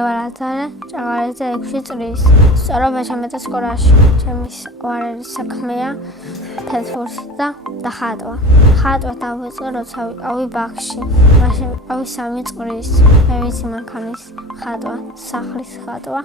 მღევარაძე ჭაღარეძე 6 წლის. სწორობა ჩემეთა სკოლაში. ჩემი საყვარელი საქმეა ფეხბურთი და ხატვა. ხატვა დავიწყე როცა ვიყავი ბაღში. მაშინ ვიყავი 3 წლის. მე ვიცი მანქანის ხატვა, სახლის ხატვა,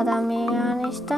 ადამიანის და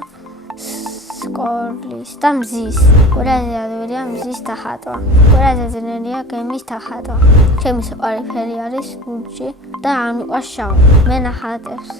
სკოლის და მზის. ყველაზე ადვილია მზის დახატვა. ყველაზე ძნელია გემის დახატვა. ჩემი საყვარელი ფერი არის ლურჯი და არ მიყვარს შავი. მე ნახატებს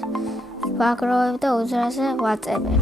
ვაგროვებ და უძრაზე ვაწებებ.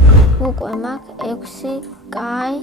უკვე მაქვს 6 კაი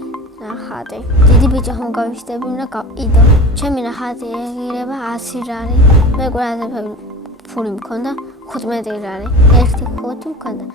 ნახატი. დიდი ბიჭი ხომ გავიშტები, უნდა გავყიდო. ჩემი ნახატი ეგირება 100 ლარი. მე ყველაზე ფული მქონდა 15 ლარი. 1-5 მქონდა.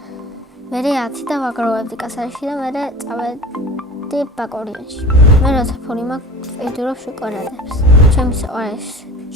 მე 10 და ვაგროვებდი კასარში და მე წავედი ბაკორიანში. მე როცა ფული მაქვს, ვიდურობ შოკოლადებს. ჩემი საყვარელი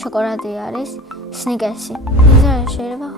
შოკოლადი არის სნიკერსი. მიზანი შეიძლება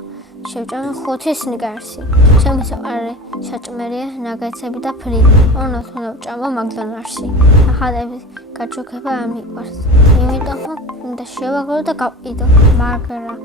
შევჭამო 5 სნიკერსი. ჩემი საყვარელი საჭმელია ნაგეტსები და ფრიტი. ორნოთ უნდა ვჭამო მაკდონალდსში. ნახატების გაჩუქება არ მიყვარს. იმიტომ რომ უნდა შევაგრო და გავყიდო. მაგრამ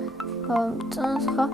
წონს ხო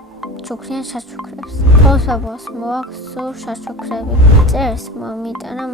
ჩუქრიან შაჩუქრებს. თორსაბოს მოაქვს სულ შაჩუქრები. წერს მომიტანა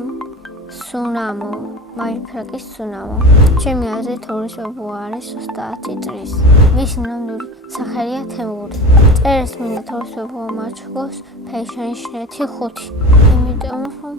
სუნამო, მაილფრაკის სუნამო. ჩემი აზრით თორსაბო არის 30 წლის. მისი ნამდვილი სახელია თემური. წერს მინდა თორსაბო მაჩხოს ფეიშენიშნეთი 5. იმიტომ რომ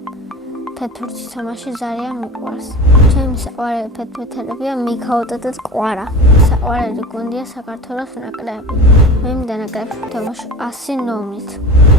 ფეხბურთი თამაში ძალიან მიყვარს. ჩემი საყვარელი ფეხბურთელებია მიქაუტა და კვარა. საყვარელი გუნდია საქართველოს ნაკრები. მე მინდა ნაკრებში ვთამაშო 100 ნომრით.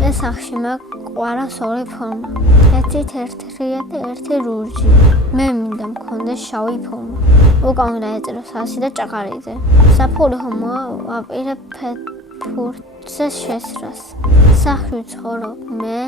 მე სახში მაქვს კვარას 2 ფორმა. ერთი თეთრია და ერთი ლურჯი. მე მინდა მქონდეს შავი ფორმა. უკან უნდა ეწეროს 100 და ჭაღარეძე. საფული ხომ ვაპირებ ფეხბურთზე შესრას. სახლში ვცხოვრობ მე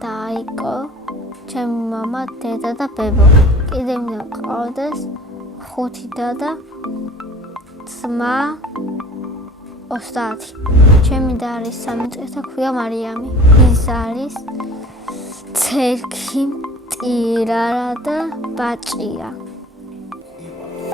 და აიკო, ჩემი მამა, დედა და ბებო. კიდევ მინდა მყავდეს 5 და ძმა 30. ჩემი და არის 3 წელთა ქვია მარიამი. ის არის ცერქი, მტირარა და ბაჭია.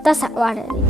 და საყვარელი.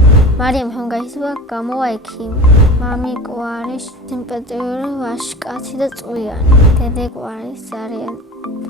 მარიამი ხომ გაიზრდა გამოვა ექიმი. მამიკო არის სიმპათიური ვაჟკაცი და წვიანი. დედეკო არის ძალიან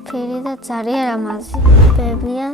ფერი და ძალიან რამაზი. ბებია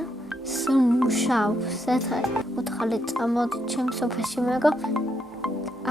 სულ მუშაობს. ეთქი უთხარი წამოდი ჩემ სოფელში მეგო.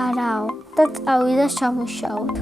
არაო და წავიდა შემუშაოთ.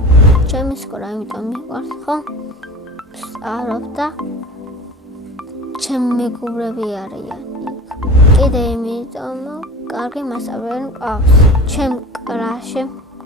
ჩემი სკოლა იმიტომ მიყვარს ხო? სწავლობ და ჩემი მეგობრები არიან. კიდე იმიტომ კარგი მასწავლებელი მყავს. ჩემ კლასში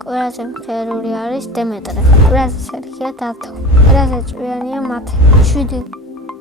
ყველაზე მღერული არის დემეტრე. ყველაზე სერქია დათო. ყველაზე ჭვიანია მათე. 7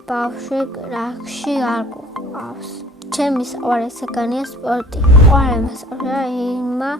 ბავშვი კლასში არ გვყავს. ჩემი საყვარელი საგანია სპორტი. ყველა მასწავლებლია იმა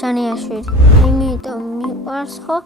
ჯანიაშვილი. იმიტომ მიყვარს ხო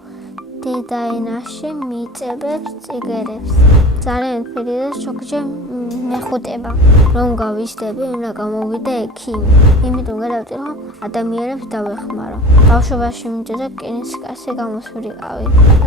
დედაენაში მიწებებს წიგერებს. ძალიან ფერი და შოქჯერ მეხუტება. რომ გავიზრდები, უნდა გამოვიდე ექიმი. იმიტომ გადავწერ რომ ადამიანებს დავეხმარო. ბავშვობაში მინდოდა კინოსკაში გამოსვლიყავი.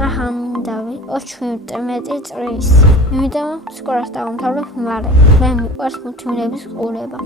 ახლა მინდა ვიყო 17 წლის. იმიტომ სკოლას დავამთავრებ მალე. მე მიყვარს მუდმივების ყურება.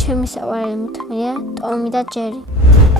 ჩემი საყვარელი მუდმივია ტომი და ჯერი.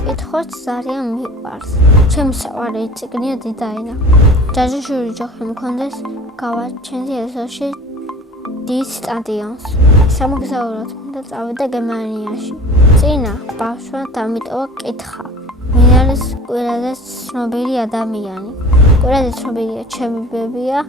კითხოთ ძალიან მიყვარს. ჩემი საყვარელი წიგნია დედაენა. ჯაჯუშვილი ჯოხი მქონდეს გავაჩენდი ეზოში დიდ სტადიონს. სამოგზაუროდ მინდა წავიდე გერმანიაში. წინა ბავშვმა დამიტოვა კითხა. ვინ არის ყველაზე ცნობილი ადამიანი? ყველაზე ცნობილია ჩემი ბებია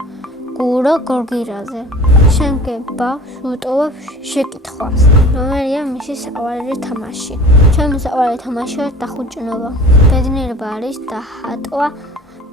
გურო გორგირაძე. შემდგომ ბავშვს უტოვებ შეკითხვას. რომელია მისი საყვარელი თამაში? ჩემი საყვარელი თამაშია დახუჭნობა. ბედნიერება არის დახატვა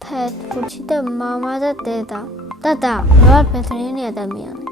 ფეხბურთი და მამა და დედა. და ვარ ბედნიერი ადამიანი.